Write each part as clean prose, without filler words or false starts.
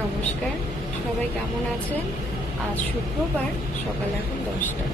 নমস্কার, সবাই কেমন আছেন? আজ শুক্রবার, সকাল এখন 10টা।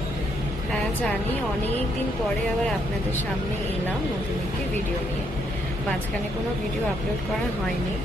হ্যাঁ জানি, অনেক দিন পরে আবার আপনাদের সামনে এলাম নতুন একটি ভিডিও নিয়ে। মাঝখানে কোনো ভিডিও আপলোড করা হয়নি,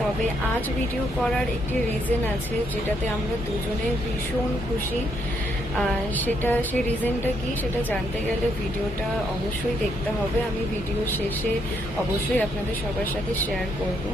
তবে আজ ভিডিও করার একটি রিজন আছে যেটাতে আমরা দুজনে ভীষণ খুশি। সেই রিজনটা কি সেটা জানতে গেলে ভিডিওটা অবশ্যই দেখতে হবে। আমি ভিডিও শেষে অবশ্যই আপনাদের সবার সাথে শেয়ার করব।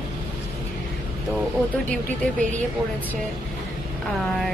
তো ও তো ডিউটিতে বেরিয়ে পড়েছে, আর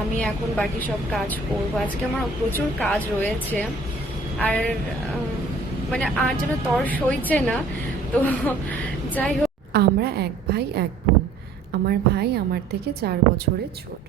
আমি এখন বাকি সব কাজ করবো। আজকে আমার প্রচুর কাজ রয়েছে, আর মানে আর যেন তর সইছে না। তো যাই হোক, আমরা এক ভাই এক বোন। আমার ভাই আমার থেকে 4 বছরের ছোট।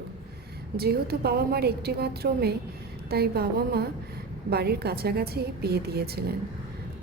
যেহেতু বাবা মার একটি মাত্র মেয়ে, তাই বাবা মা বাড়ির কাছাকাছি বিয়ে দিয়েছিলেন।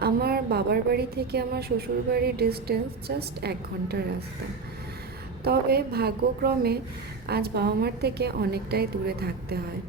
আমার বাবার বাড়ি থেকে আমার শ্বশুর বাড়ির ডিস্টেন্স জাস্ট 1 ঘন্টার রাস্তা। তবে ভাগ্যক্রমে আজ বাবা মার থেকে অনেকটাই দূরে থাকতে হয়।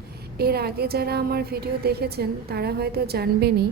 এর আগে যারা আমার ভিডিও দেখেছেন তারা হয়তো জানবেনই,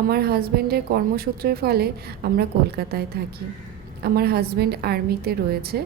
আমার হাজব্যান্ডের কর্মসূত্রের ফলে আমরা কলকাতায় থাকি। আমার হাজব্যান্ড আর্মিতে রয়েছে,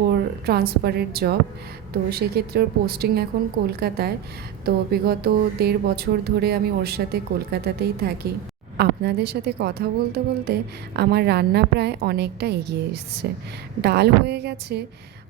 ওর ট্রান্সফারের জব, তো সেক্ষেত্রে ওর পোস্টিং এখন কলকাতায়। তো বিগত 1.5 বছর ধরে আমি ওর সাথে কলকাতাতেই থাকি। আপনাদের সাথে কথা বলতে বলতে আমার রান্না প্রায় অনেকটা এগিয়ে এসছে। ডাল হয়ে গেছে,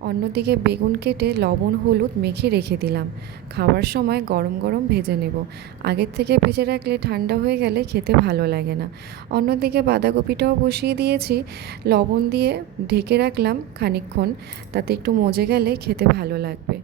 অন্যদিকে বেগুন কেটে লবণ হলুদ মেখে রেখে দিলাম। খাওয়ার সময় গরম গরম ভেজে নেব। আগের থেকে ভেজে রাখলে ঠান্ডা হয়ে গেলে খেতে ভালো লাগে না। অন্যদিকে বাঁধাকপিটাও বসিয়ে দিয়েছি, লবণ দিয়ে ঢেকে রাখলাম খানিকক্ষণ, তাতে একটু মজে গেলে খেতে ভালো লাগবে।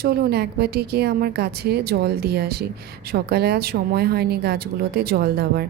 চলুন এক বাটি গিয়ে আমার গাছে জল দিয়ে আসি। সকালে আজ সময় হয়নি গাছগুলোতে জল দেওয়ার।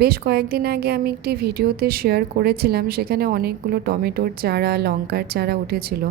বেশ কয়েকদিন আগে আমি একটি ভিডিওতে শেয়ার করেছিলাম, সেখানে অনেকগুলো টমেটোর চারা, লঙ্কার চারা উঠেছিল।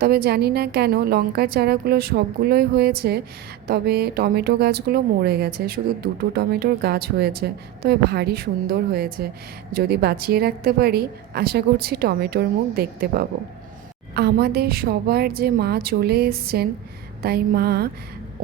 তবে জানি না কেন লঙ্কার চারাগুলো সবগুলোই হয়েছে, তবে টমেটো গাছগুলো মরে গেছে। শুধু 2টো টমেটোর গাছ হয়েছে, তবে ভারী সুন্দর হয়েছে। যদি বাঁচিয়ে রাখতে পারি, আশা করছি টমেটোর মুখ দেখতে পাবো। আমাদের সবার যে মা চলে এসছেন, তাই মা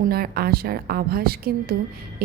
ওনার আসার আভাস কিন্তু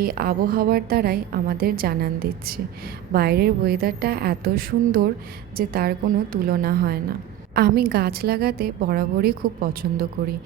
এই আবহাওয়ার দ্বারাই আমাদের জানান দিচ্ছে। বাইরের ওয়েদারটা এত সুন্দর যে তার কোনো তুলনা হয় না। আমি গাছ লাগাতে বরাবরই খুব পছন্দ করি।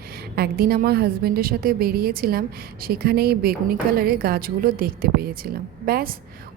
একদিন আমার হাজব্যান্ডের সাথে বেরিয়েছিলাম, সেখানে এই বেগুনি কালারের গাছগুলো দেখতে পেয়েছিলাম। ব্যাস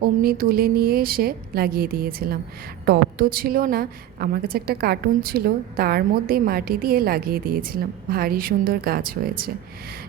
অমনি তুলে নিয়ে এসে লাগিয়ে দিয়েছিলাম। টব তো ছিল না, আমার কাছে একটা কার্টুন ছিল, তার মধ্যেই মাটি দিয়ে লাগিয়ে দিয়েছিলাম। ভারী সুন্দর গাছ হয়েছে।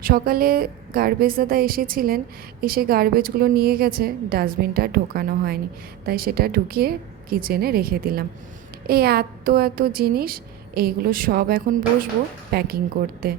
সকালে গার্বেজ দাদা এসেছিলেন, এসে গার্বেজগুলো নিয়ে গেছে, ডাস্টবিনটা ঢোকানো হয়নি, তাই সেটা ঢুকিয়ে কিচেনে রেখে দিলাম। এই এত এত জিনিস, এইগুলো সব এখন বসবো প্যাকিং করতে।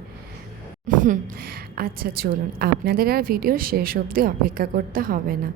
আচ্ছা চলুন, আপনাদের আর ভিডিও শেষ অবধি অপেক্ষা করতে হবে না।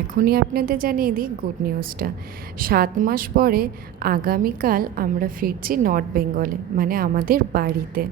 এখনই আপনাদের জানিয়ে দিই গুড নিউজটা। 7 মাস পরে আগামীকাল আমরা ফিরছি নর্থ বেঙ্গলে, মানে আমাদের বাড়িতে।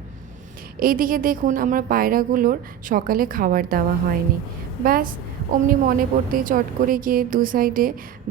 এইদিকে দেখুন, আমার পায়রাগুলোর সকালে খাবার দেওয়া হয়নি। ব্যাস অমনি মনে পড়তেই চট করে গিয়ে 2 সাইডে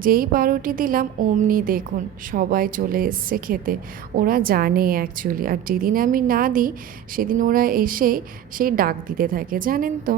যেই পাউরুটি দিলাম, অমনি দেখুন সবাই চলে এসছে খেতে। ওরা জানে অ্যাকচুয়ালি, আর যেদিন আমি না দিই সেদিন ওরা এসেই সেই ডাক দিতে থাকে, জানেন তো।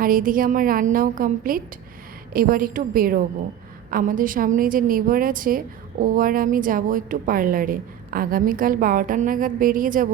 আর এদিকে আমার রান্নাও কমপ্লিট। এবার একটু বেরোবো। আমাদের সামনেই যে নেবার আছে, ও আর আমি যাব একটু পার্লারে। আগামীকাল 12টা নাগাদ বেরিয়ে যাব,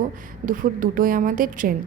দুপুর 2টোয় আমাদের ট্রেন।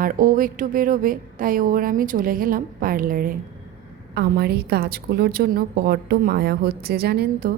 আর ও একটু বেরোবে, তাই ওর আমি চলে গেলাম পার্লারে। আমার এই গাছগুলোর জন্য বড্ড মায়া হচ্ছে, জানেন তো।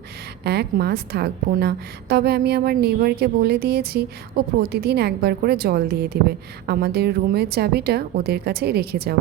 1 মাস থাকবো না, তবে আমি আমার নেইবারকে বলে দিয়েছি ও প্রতিদিন একবার করে জল দিয়ে দিবে। আমাদের রুমের চাবিটা ওদের কাছেই রেখে যাব।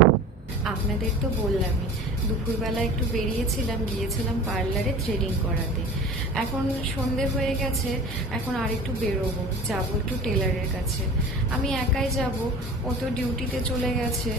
আপনাদের তো বললামই, দুপুরবেলা একটু গিয়েছিলাম পার্লারে থ্রেডিং করাতে। এখন সন্ধে হয়ে গেছে, এখন আর একটু বেরোবো, যাবো একটু টেলারের কাছে। আমি একাই যাব, ও তো ডিউটিতে চলে গেছে,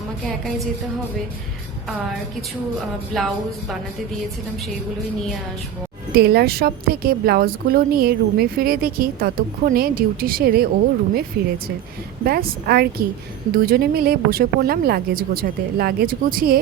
আমাকে একাই যেতে হবে। আর কিছু ব্লাউজ বানাতে দিয়েছিলাম, সেইগুলোই নিয়ে আসবো। টেলার শপ থেকে ব্লাউজগুলো নিয়ে রুমে ফিরে দেখি ততক্ষণে ডিউটি সেরে ও রুমে ফিরেছে। ব্যাস আর কি, দুজনে মিলে বসে পড়লাম লাগেজ গোছাতে। লাগেজ গুছিয়ে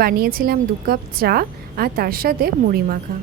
বানিয়েছিলাম 2 কাপ চা, আর তার সাথে মুড়ি মাখা।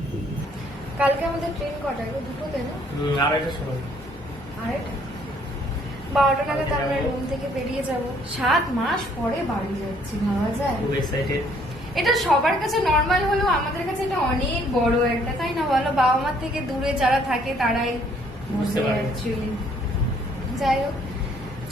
কালকে আমাদের ট্রেন কটায়? 2টোতে না? আড়াইটার সময়। আড়াইটা? 12টা নাগাদ আমরা রুম থেকে বেরিয়ে যাব। 7 মাস পরে বাড়ি যাচ্ছি, ভাবা যায়? খুব এক্সাইটেড। এটা সবার কাছে নর্মাল হলেও আমাদের কাছে এটা অনেক বড় একটা, তাই না বলো? বাবা মার থেকে দূরে যারা থাকে তারাই বুঝতে পারে অ্যাকচুয়ালি। যাই হোক,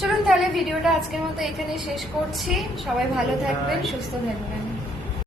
চলুন তাহলে ভিডিওটা আজকের মতো এখানে শেষ করছি। সবাই ভালো থাকবেন, সুস্থ থাকবেন।